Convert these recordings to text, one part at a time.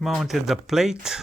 mounted the plate.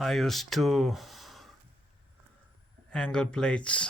I used 2 angle plates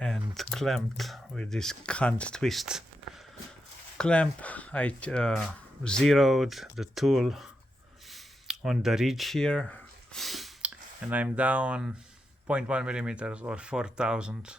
and clamped with this can't twist clamp. I zeroed the tool on the ridge here, and I'm down 0.1 millimeters or 4,000.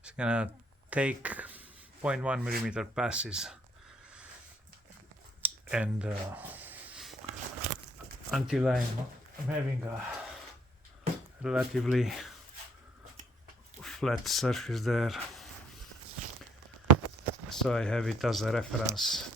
It's gonna take 0.1 millimeter passes, and until I'm having a relatively flat surface there, so I have it as a reference.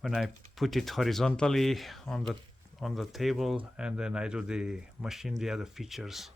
When I put it horizontally on the table, and then I do machine the other features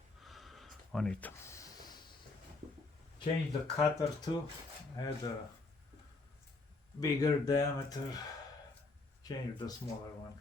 on it. Change the cutter too. Had a bigger diameter. Change the smaller one.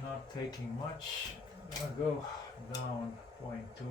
Not taking much. I'll go down 0.2,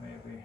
maybe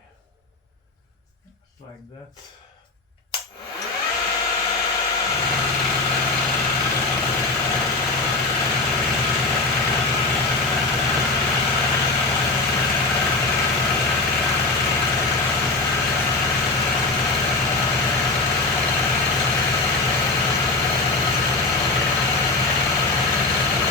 like that.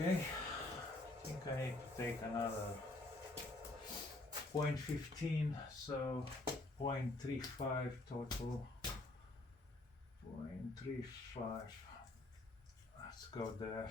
Okay, I think I need to take another 0.15, so 0.35 total. 0.35. Let's go there.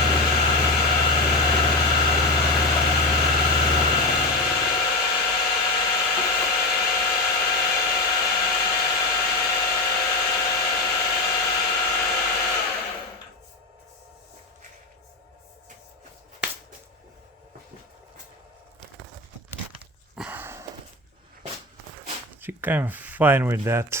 I'm fine with that.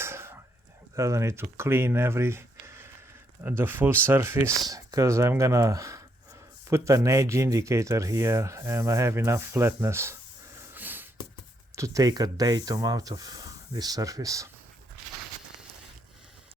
Doesn't need to clean the full surface, because I'm gonna put an edge indicator here, and I have enough flatness to take a datum out of this surface.